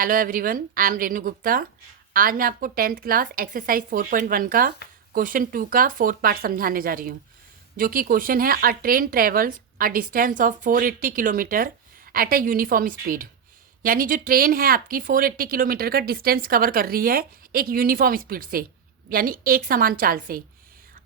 Hello everyone, I am Renu Gupta. आज मैं आपको 10th क्लास एक्सरसाइज 4.1 का क्वेश्चन 2 का फोर्थ पार्ट समझाने जा रही हूँ, जो कि क्वेश्चन है अ train travels a distance of 480 kilometre at a uniform speed. यानी जो ट्रेन है आपकी 480 किलोमीटर का डिस्टेंस कवर कर रही है एक यूनिफॉर्म स्पीड से, यानी एक समान चाल से।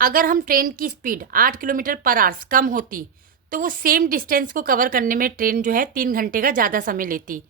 अगर हम ट्रेन की स्पीड 8 किलोमीटर पर आवर्स कम होती तो वो सेम डिस्टेंस को कवर करने में ट्रेन जो है 3 घंटे का ज़्यादा समय लेती।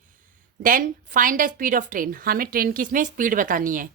Then find the speed of train, हमें ट्रेन की इसमें स्पीड बतानी है।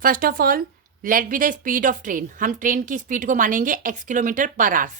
First of all let be the speed of train, हम ट्रेन की स्पीड को मानेंगे x kilometre per hours.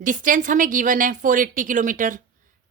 Distance हमें गिवन है 480 किलोमीटर।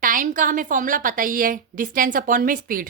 टाइम का हमें फॉर्मूला पता ही है, डिस्टेंस अपॉन में स्पीड।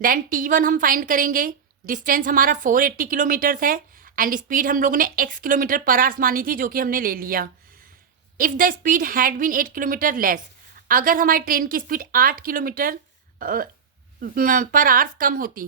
देन t1 हम फाइंड करेंगे। डिस्टेंस हमारा 480 किलोमीटर्स है एंड स्पीड हम लोगों ने x किलोमीटर पर आवर्स मानी थी, जो कि हमने ले लिया। If the speed had been 8 kilometre less, अगर हमारी ट्रेन की स्पीड 8 किलोमीटर पर आवर्स कम होती,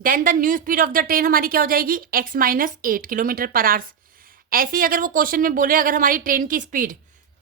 then the new speed of the train हमारी क्या हो जाएगी, x minus 8 kilometre per hours. ऐसे ही अगर वो क्वेश्चन में बोले अगर हमारी ट्रेन की स्पीड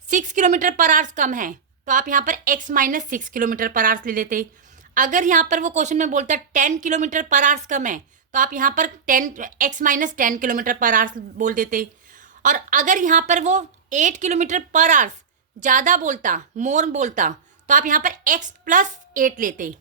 6 किलोमीटर पर आवर्स कम है तो आप यहाँ पर x minus 6 kilometre per hours ले लेते। अगर यहाँ पर वो क्वेश्चन में बोलता 10 किलोमीटर पर आवर्स कम है तो आप यहाँ पर 10 x minus 10 kilometre per hours बोल देते। और अगर यहाँ पर वो 8 किलोमीटर पर आवर्स ज़्यादा बोलता, मोर बोलता, तो आप यहाँ पर x प्लस 8 लेते।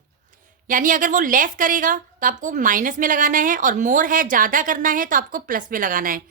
यानी अगर वो लेस करेगा तो आपको माइनस में लगाना है और मोर है ज़्यादा करना है तो आपको प्लस में लगाना है।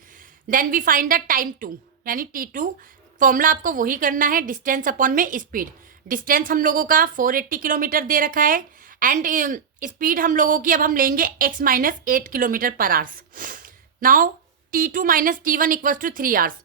Then we find the time 2 यानी t2। फॉर्मूला आपको वही करना है, डिस्टेंस अपॉन में स्पीड। डिस्टेंस हम लोगों का 480 किलोमीटर दे रखा है एंड स्पीड हम लोगों की अब हम लेंगे x minus 8 kilometre per hours. Now t2 minus t1 equals to 3 hours.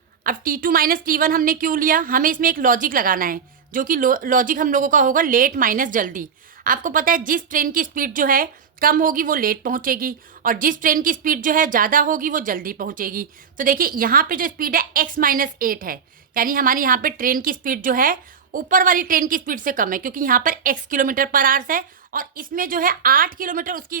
अब t2 माइनस t1 हमने क्यों लिया, हमें इसमें एक लॉजिक लगाना है, जो कि लॉजिक हम लोगों का होगा लेट माइनस जल्दी। आपको पता है जिस ट्रेन की स्पीड जो है कम होगी वो लेट पहुंचेगी और जिस ट्रेन की स्पीड जो है ज़्यादा होगी वो जल्दी पहुंचेगी। तो देखिए यहाँ पे जो स्पीड है x माइनस 8 है, यानी हमारी यहाँ पे ट्रेन की स्पीड जो है ऊपर वाली ट्रेन की स्पीड से कम है, क्योंकि यहाँ पर x किलोमीटर पर आवर्स है और इसमें जो है 8 किलोमीटर उसकी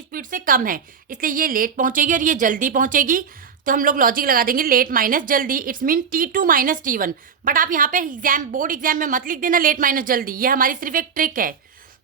स्पीड से कम है, इसलिए ये लेट पहुंचेगी और ये जल्दी पहुंचेगी। तो हम लोग लॉजिक लगा देंगे लेट माइनस जल्दी, it's mean t2 minus t1। But आप यहाँ पे बोर्ड एग्जाम में मत लिख देना लेट माइनस जल्दी, ये हमारी सिर्फ एक ट्रिक है।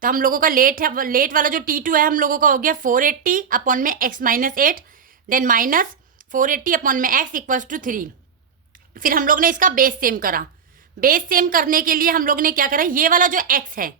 तो हम लोगों का लेट वाला जो t2 है हम लोगों का हो गया 480 अपॉन में x minus 8, then minus 480 upon में x इक्वल्स टू 3। फिर हम लोग ने इसका बेस सेम करा। बेस सेम करने के लिए हम लोग ने क्या करा, ये वाला जो x है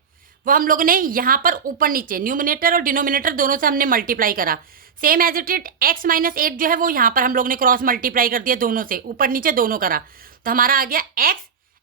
वो हम लोग ने यहाँ पर ऊपर नीचे न्यूमिनेटर और डिनोमिनेटर दोनों से हमने मल्टीप्लाई करा। Same as it it x minus 8 जो है वो यहाँ पर हम लोग ने क्रॉस मल्टीप्लाई कर दिया, दोनों से ऊपर नीचे दोनों करा, तो हमारा आ गया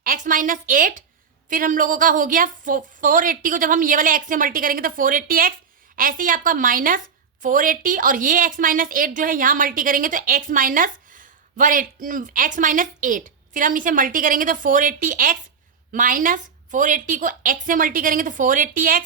x माइनस 8। फिर हम लोगों का हो गया 480 को जब हम ये वाले x से मल्टी करेंगे तो 480x, ऐसे ही आपका माइनस 480 और ये x माइनस 8 जो है यहाँ मल्टी करेंगे तो x माइनस 8। फिर हम इसे मल्टी करेंगे तो 480x माइनस 480 को x से मल्टी करेंगे तो 480x,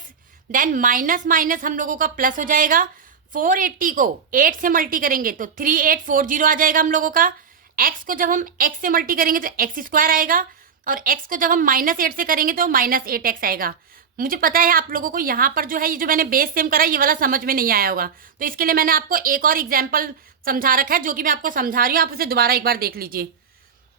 देन माइनस माइनस हम लोगों का प्लस हो जाएगा। 480 को 8 से मल्टी करेंगे तो 3840 आ जाएगा हम लोगों का। x को जब हम x से मल्टी करेंगे तो x स्क्वायर आएगा और x को जब हम माइनस 8 से करेंगे तो माइनस 8x आएगा। मुझे पता है आप लोगों को यहाँ पर जो है ये जो मैंने बेस सेम करा ये वाला समझ में नहीं आया होगा, तो इसके लिए मैंने आपको एक और एग्जाम्पल समझा रखा है, जो कि मैं आपको समझा रही हूँ, आप उसे दोबारा एक बार देख लीजिए।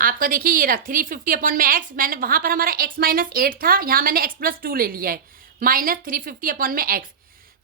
आपका देखिए ये रहा 350 अपॉन में x, मैंने वहाँ पर हमारा x माइनस 8 था, यहाँ मैंने x प्लस 2 ले लिया है, माइनस 350 अपॉन में x।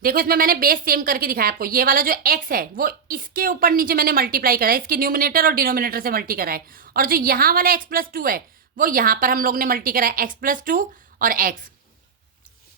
देखो इसमें मैंने बेस सेम करके दिखाया आपको, ये वाला जो x है वो इसके ऊपर नीचे मैंने मल्टीप्लाई करा है, इसके न्यूमिनेटर और डिनोमिनेटर से मल्टी करा है, और जो यहाँ वाला x प्लस 2 है वो यहाँ पर हम लोग ने मल्टी करा है x प्लस 2 और x।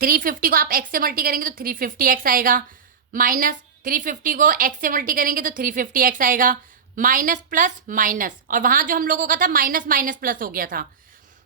350 को आप x से मल्टी करेंगे तो 350x आएगा, माइनस 350 को x से मल्टी करेंगे तो 350x आएगा, माइनस प्लस माइनस, और वहाँ जो हम लोगों का था माइनस माइनस प्लस हो गया था,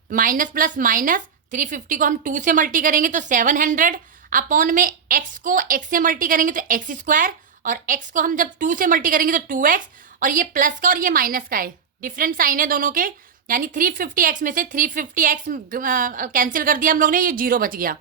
माइनस प्लस माइनस 350 को हम 2 से मल्टी करेंगे तो 700 अपॉन में x को x से मल्टी करेंगे तो x स्क्वायर, और x को हम जब 2 से मल्टी करेंगे तो 2x, और ये प्लस का और ये माइनस का है, डिफरेंट साइन है दोनों के, यानी 350x में से 350x कैंसिल कर दिया हम लोग ने, ये 0 बच गया।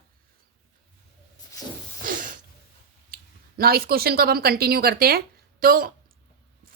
ना इस क्वेश्चन को अब हम कंटिन्यू करते हैं। तो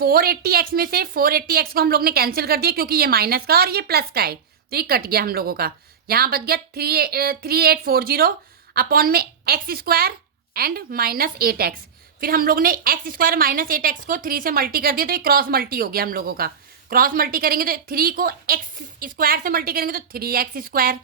480x में से 480x को हम लोग ने कैंसिल कर दिया क्योंकि ये माइनस का और ये प्लस का है, तो ये कट गया हम लोगों का। यहाँ बच गया 3840 अपॉन में x square and minus 8x। फिर हम लोग ने x स्क्वायर माइनस 8x को 3 से मल्टी कर दिया, तो ये क्रॉस मल्टी हो गया हम लोगों का। क्रॉस मल्टी करेंगे तो 3 को x स्क्वायर से मल्टी करेंगे तो 3x स्क्वायर,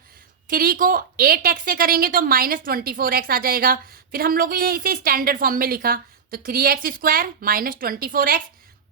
3 को 8x से करेंगे तो -24x आ जाएगा। फिर हम लोग ये इसे स्टैंडर्ड फॉर्म में लिखा, तो 3x स्क्वायर -24x,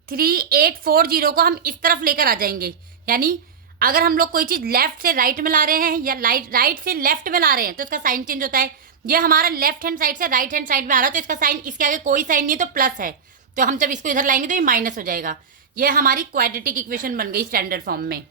3840 को हम इस तरफ लेकर आ जाएंगे। यानी अगर हम लोग कोई चीज़ लेफ्ट से राइट में ला रहे हैं या राइट से लेफ्ट में ला रहे हैं तो इसका साइन चेंज होता है। ये हमारा लेफ्ट हैंड साइड से राइट हैंड साइड में आ रहा है तो इसका साइन, इसके आगे कोई साइन नहीं है तो प्लस है, तो हम जब इसको इधर लाएंगे तो ये माइनस हो जाएगा। ये हमारी क्वाड्रेटिक इक्वेशन बन गई स्टैंडर्ड फॉर्म में।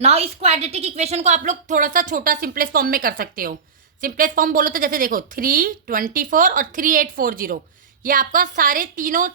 नाउ इस क्वाड्रेटिक इक्वेशन को आप लोग थोड़ा सा छोटा सिंपलेस्ट फॉर्म में कर सकते हो। सिंपलेस्ट फॉर्म बोलो तो जैसे देखो 3, 24 और 3840, ये आपका सारे तीनों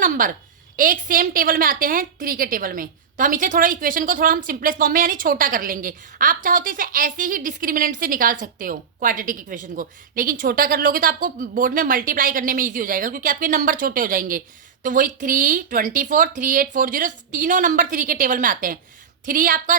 नंबर एक सेम टेबल में आते हैं 3 के टेबल में। तो हम इसे थोड़ा इक्वेशन को थोड़ा हम सिंपलेस्ट फॉर्म में यानी छोटा कर लेंगे। आप चाहो तो इसे ऐसे ही डिस्क्रिमिनेंट से निकाल सकते हो क्वाड्रेटिक इक्वेशन को, लेकिन छोटा कर लोगे तो आपको बोर्ड में मल्टीप्लाई करने में ईजी हो जाएगा क्योंकि आपके नंबर छोटे हो जाएंगे। तो वही 3, 24, 3840 तीनों नंबर 3 के टेबल में आते हैं। 3 आपका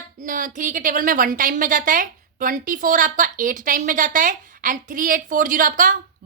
3 के टेबल में 1 टाइम में जाता है, 24 आपका 8 टाइम में जाता है एंड 3840 आपका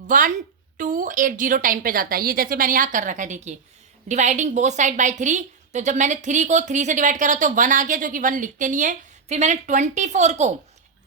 1280 टाइम पे जाता है। ये जैसे मैंने यहाँ कर रखा है, देखिए डिवाइडिंग बोथ साइड बाय 3। तो जब मैंने 3 को 3 से डिवाइड करा तो 1 आ गया, जो कि 1 लिखते नहीं है। फिर मैंने 24 को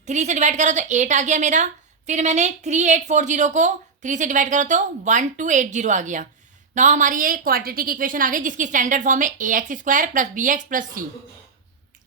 3 से डिवाइड करा तो 8 आ गया मेरा। फिर मैंने 3840 को 3 से डिवाइड करा तो 1280 आ गया। नाउ हमारी ये क्वाड्रेटिक इक्वेशन आ गई जिसकी स्टैंडर्ड फॉर्म है ax square plus bx plus c,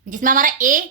जिसमें हमारा a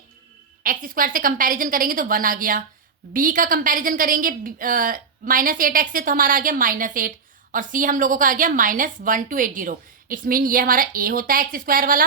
एक्स स्क्वायर से कंपैरिजन करेंगे तो 1 आ गया, b का कंपैरिजन करेंगे -8x से तो हमारा आ गया -8, और c हम लोगों का आ गया -1280। इट्स मीन ये हमारा a होता है एक्स स्क्वायर वाला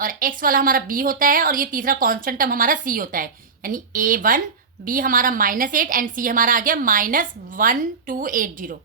और x वाला हमारा b होता है, और ये तीसरा कॉन्स्टेंट टर्म हमारा c होता है। यानी a1, b हमारा -8 एंड c हमारा आ गया -1280।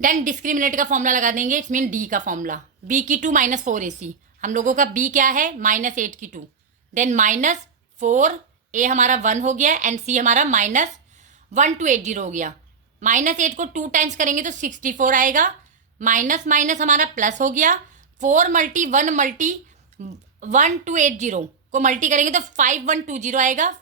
देन डिस्क्रिमिनेट का फॉर्मूला लगा देंगे, इट्स मीन d का फॉर्मूला, b की 2 -4ac। हम लोगों का b क्या है -8 की 2, देन -4, a हमारा 1 हो गया एंड c हमारा -1280 हो गया। -8 को 2 टाइम्स करेंगे तो 64 आएगा, माइनस माइनस हमारा प्लस हो गया, 4 मल्टी 1 मल्टी 1280 को मल्टी करेंगे तो 5120 आएगा।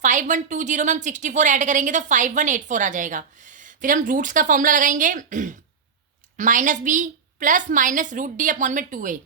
5120 में हम 64 ऐड करेंगे तो 5184 आ जाएगा। फिर हम रूट्स का फॉर्मूला लगाएंगे, -b प्लस -√d/2a।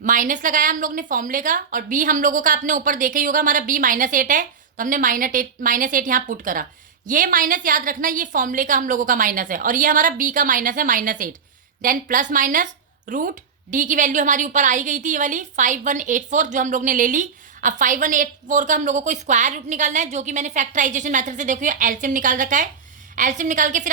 माइनस लगाया हम लोग ने फॉर्मूले का, और b हम लोगों का आपने ऊपर देखा ही होगा, हमारा b -8 है तो हमने -8 यहाँ पुट करा। ये माइनस याद रखना, ये फॉर्मूले का हम लोगों का माइनस है और ये हमारा b का माइनस है -8। Then plus minus root, d की वैल्यू हमारी ऊपर आई गई थी ये वाली 5184 जो हम लोग ने ले ली। अब 5184 का हम लोगों को स्क्वायर रूट निकालना है, जो कि मैंने फैक्टराइजेशन मेथड से देखो एलसीएम निकाल रखा है। एलसीएम निकाल के फिर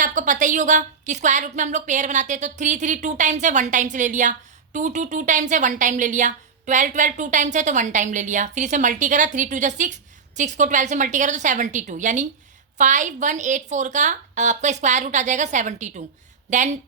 आपको पता ही होगा कि स्क्वायर रूट में हम लोग पेयर बनाते हैं, तो 3 2 टाइम्स है 1 टाइम्स ले लिया, 2 टाइम्स है 1 टाइम ले लिया, 12 2 टाइम्स है तो 1 टाइम ले लिया। फिर इसे मल्टी करा, 3 2 6, 6 को 12 से मल्टी करा तो 72, यानी 5184 का आपका स्क्वायर रूट आ जाएगा 72। देन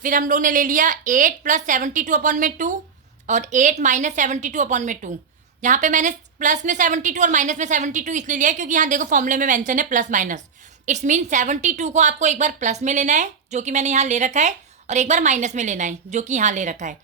फिर हम लोग ने ले लिया 8 + 72/2 और 8 - 72/2। यहाँ पे मैंने प्लस में 72 और माइनस में 72 इसलिए लिया क्योंकि यहाँ देखो फॉर्मूले में मेंशन है प्लस माइनस। इट्स मीन 72 को आपको एक बार प्लस में लेना है जो कि मैंने यहाँ ले रखा है, और एक बार माइनस में लेना है जो कि यहाँ ले रखा है।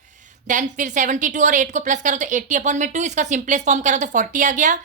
देन फिर 72 और 8 को प्लस करो तो 80/2, इसका सिंपलेस्ट फॉर्म करो तो 40 आ गया।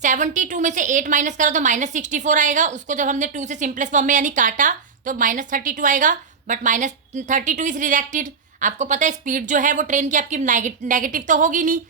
72 में से 8 माइनस करो तो -64 आएगा, उसको जब हमने 2 से सिंपलेस्ट फॉर्म में यानी काटा तो -32 आएगा, बट -32 इज रिजेक्टेड। आपको पता है स्पीड जो है वो ट्रेन की आपकी नेगेटिव तो होगी नहीं,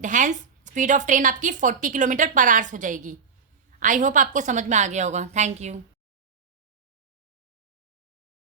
हैंस स्पीड ऑफ ट्रेन आपकी 40 km/h हो जाएगी। आई होप आपको समझ में आ गया होगा। Thank you.